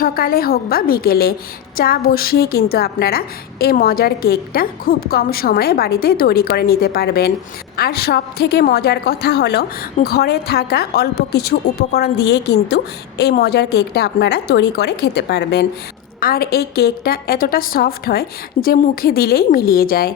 সকালে হোক বা বিকেলে চা বসিয়ে কিন্তু আপনারা এই মজার কেকটা খুব কম সময়ে বাড়িতে তৈরি করে নিতে পারবেন। আর সব থেকে মজার কথা হলো ঘরে থাকা অল্প কিছু উপকরণ দিয়ে কিন্তু এই মজার কেকটা আপনারা তৈরি করে খেতে পারবেন। আর এই কেকটা এতটা সফট হয় যে মুখে দিলেই মিলিয়ে যায়।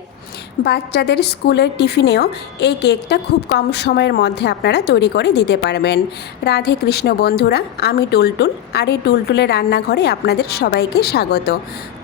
বাচ্চাদের স্কুলের টিফিনেও এই কেকটা খুব কম সময়ের মধ্যে আপনারা তৈরি করে দিতে পারবেন। রাধে কৃষ্ণ বন্ধুরা, আমি টুলটুল, আর এই টুলটুলের রান্নাঘরে আপনাদের সবাইকে স্বাগত।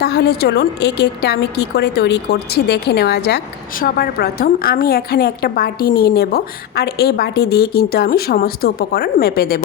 তাহলে চলুন এই কেকটা আমি কি করে তৈরি করছি দেখে নেওয়া যাক। সবার প্রথম আমি এখানে একটা বাটি নিয়ে নেব, আর এই বাটি দিয়ে কিন্তু আমি সমস্ত উপকরণ মেপে দেব।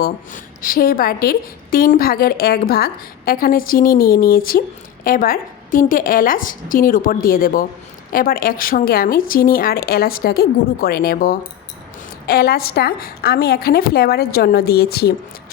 সেই বাটির 3 ভাগের 1 ভাগ এখানে চিনি নিয়ে নিয়েছি। এবার 3টে এলাচ চিনির উপর দিয়ে দেব। এবার একসঙ্গে আমি চিনি আর এলাচটাকে গুঁড়ো করে নেব। এলাচটা আমি এখানে ফ্লেভারের জন্য দিয়েছি।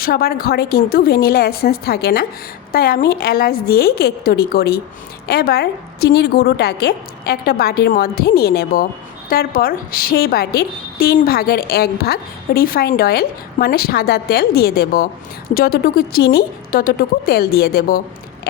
সবার ঘরে কিন্তু ভ্যানিলা এসেন্স থাকে না, তাই আমি এলাচ দিয়েই কেক তৈরি করি। এবার চিনির গুঁড়োটাকে একটা বাটির মধ্যে নিয়ে নেব। তারপর সেই বাটির 3 ভাগের 1 ভাগ রিফাইন্ড অয়েল মানে সাদা তেল দিয়ে দেব। যতটুকু চিনি ততটুকু তেল দিয়ে দেব।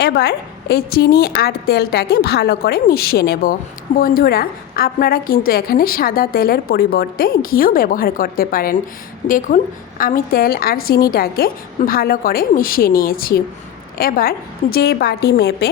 এবার এই চিনি আর তেলটাকে ভালো করে মিশিয়ে নেব। বন্ধুরা, আপনারা কিন্তু এখানে সাদা তেলের পরিবর্তে ঘিও ব্যবহার করতে পারেন। দেখুন, আমি তেল আর চিনিটাকে ভালো করে মিশিয়ে নিয়েছি। এবার যে বাটি মেপে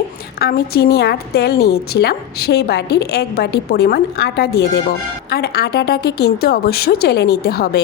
আমি চিনি আর তেল নিয়েছিলাম সেই বাটির 1 বাটি পরিমাণ আটা দিয়ে দেব। আর আটাটাকে কিন্তু অবশ্যই চেলে নিতে হবে।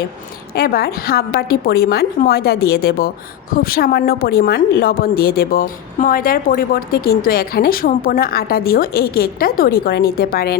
এবার হাফ বাটি পরিমাণ ময়দা দিয়ে দেব। খুব সামান্য পরিমাণ লবণ দিয়ে দেব। ময়দার পরিবর্তে কিন্তু এখানে সম্পূর্ণ আটা দিয়েও এই কেকটা তৈরি করে নিতে পারেন।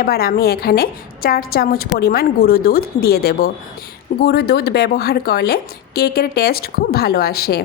এবার আমি এখানে 4 চামচ পরিমাণ গুঁড়ো দুধ দিয়ে দেব। গুঁড়ো দুধ ব্যবহার করলে কেকের টেস্ট খুব ভালো আসে।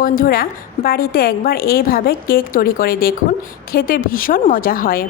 বন্ধুরা, বাড়িতে একবার এইভাবে কেক তৈরি করে দেখুন, খেতে ভীষণ মজা হয়।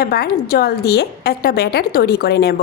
এবার জল দিয়ে একটা ব্যাটার তৈরি করে নেব।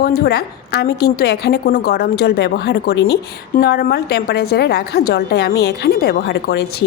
বন্ধুরা, আমি কিন্তু এখানে কোনো গরম জল ব্যবহার করিনি। নর্মাল টেম্পারেচারে রাখা জলটাই আমি এখানে ব্যবহার করেছি।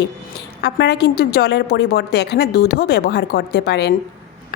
আপনারা কিন্তু জলের পরিবর্তে এখানে দুধও ব্যবহার করতে পারেন।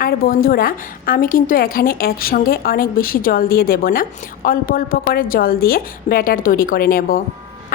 আর বন্ধুরা, আমি কিন্তু এখানে একসঙ্গে অনেক বেশি জল দিয়ে দেব না, অল্প অল্প করে জল দিয়ে ব্যাটার তৈরি করে নেব।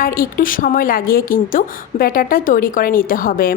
আর একটু সময় লাগিয়ে কিন্তু ব্যাটারটা তৈরি করে নিতে হবে।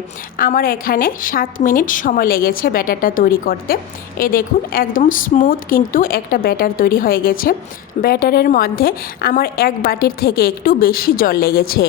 আমার এখানে 7 মিনিট সময় লেগেছে ব্যাটারটা তৈরি করতে। এই দেখুন, একদম স্মুথ কিন্তু একটা ব্যাটার তৈরি হয়ে গেছে। ব্যাটারের মধ্যে আমার 1 বাটির থেকে একটু বেশি জল লেগেছে।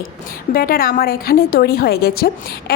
ব্যাটার আমার এখানে তৈরি হয়ে গেছে।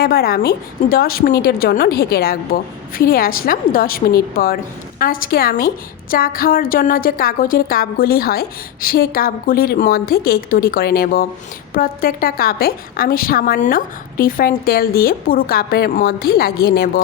এবার আমি 10 মিনিটের জন্য ঢেকে রাখবো। ফিরে আসলাম 10 মিনিট পর। আজকে আমি চা খাওয়ার জন্য যে কাগজের কাপগুলি হয় সেই কাপগুলির মধ্যে কেক তৈরি করে নেব। প্রত্যেকটা কাপে আমি সামান্য রিফাইন্ড তেল দিয়ে পুরো কাপের মধ্যে লাগিয়ে নেব।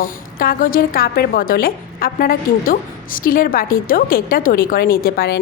কাগজের কাপের বদলে আপনারা কিন্তু স্টিলের বাটিতেও কেকটা তৈরি করে নিতে পারেন।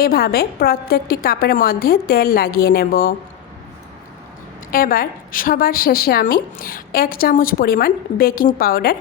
এইভাবে প্রত্যেকটি কাপের মধ্যে তেল লাগিয়ে নেব। এবার সবার শেষে আমি 1 চামচ পরিমাণ বেকিং পাউডার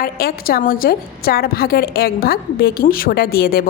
আর 1 চামচের 4 ভাগের 1 ভাগ বেকিং সোডা দিয়ে দেব।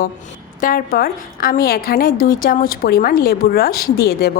তারপর আমি এখানে 2 চামচ পরিমাণ লেবুর রস দিয়ে দেব।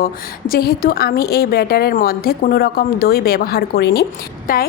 যেহেতু আমি এই ব্যাটারের মধ্যে কোনো রকম দই ব্যবহার করিনি, তাই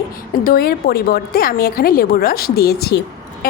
দইয়ের পরিবর্তে আমি এখানে লেবুর রস দিয়েছি।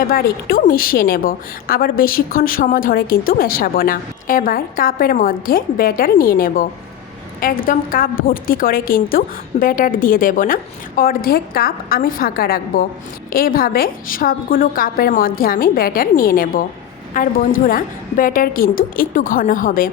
এবার একটু মিশিয়ে নেব। আবার বেশিক্ষণ সময় ধরে কিন্তু মেশাবো না। এবার কাপের মধ্যে ব্যাটার নিয়ে নেব। একদম কাপ ভর্তি করে কিন্তু ব্যাটার দিয়ে দেব না, অর্ধেক কাপ আমি ফাঁকা রাখবো। এইভাবে সবগুলো কাপের মধ্যে আমি ব্যাটার নিয়ে নেব। আর বন্ধুরা, ব্যাটার কিন্তু একটু ঘন হবে।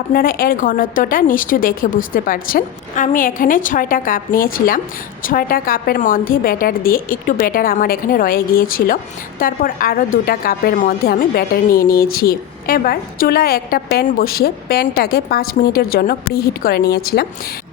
আপনারা এর ঘনত্বটা নিশ্চয়ই দেখে বুঝতে পারছেন। আমি এখানে 6টা কাপ নিয়েছিলাম। 6টা কাপের মধ্যে ব্যাটার দিয়ে একটু ব্যাটার আমার এখানে রয়ে গিয়েছিল। তারপর আরও 2টা কাপের মধ্যে আমি ব্যাটার নিয়ে নিয়েছি। এবার চুলায় একটা প্যান বসিয়ে প্যানটাকে 5 মিনিটের জন্য প্রিহিট করে নিয়েছিলাম।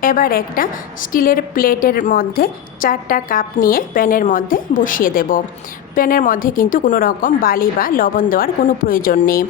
এবার একটা স্টিলের প্লেটের মধ্যে 4টা কাপ নিয়ে প্যানের মধ্যে বসিয়ে দেব। প্যানের মধ্যে কিন্তু কোনো রকম বালি বা লবণ দেওয়ার কোনো প্রয়োজন নেই।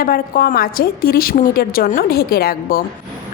এবার কম আঁচে 30 মিনিটের জন্য ঢেকে রাখবো।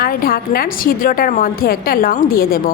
আর ঢাকনার ছিদ্রটার মধ্যে একটা লং দিয়ে দেব।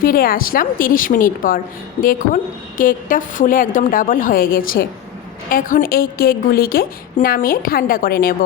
ফিরে আসলাম 30 মিনিট পর। দেখুন, কেকটা ফুলে একদম ডাবল হয়ে গেছে। এখন এই কেকগুলিকে নামিয়ে ঠান্ডা করে নেব।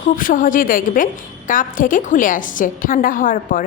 খুব সহজেই দেখবেন কাপ থেকে খুলে আসছে ঠান্ডা হওয়ার পর।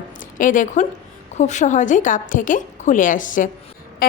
এই দেখুন, খুব সহজেই কাপ থেকে খুলে আসছে।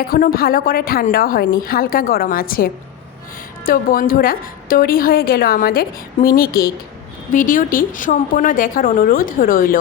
এখনও ভালো করে ঠান্ডাও হয়নি, হালকা গরম আছে। তো বন্ধুরা, তৈরি হয়ে গেল আমাদের মিনি কেক। ভিডিওটি সম্পূর্ণ দেখার অনুরোধ রইল।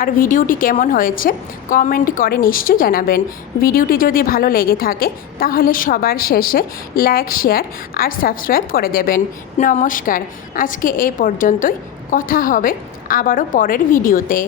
আর ভিডিওটি কেমন হয়েছে কমেন্ট করে নিশ্চয় জানাবেন। ভিডিওটি যদি ভালো লেগে থাকে তাহলে সবার শেষে লাইক, শেয়ার আর সাবস্ক্রাইব করে দেবেন। নমস্কার, আজকে এই পর্যন্তই। কথা হবে আবারও পরের ভিডিওতে।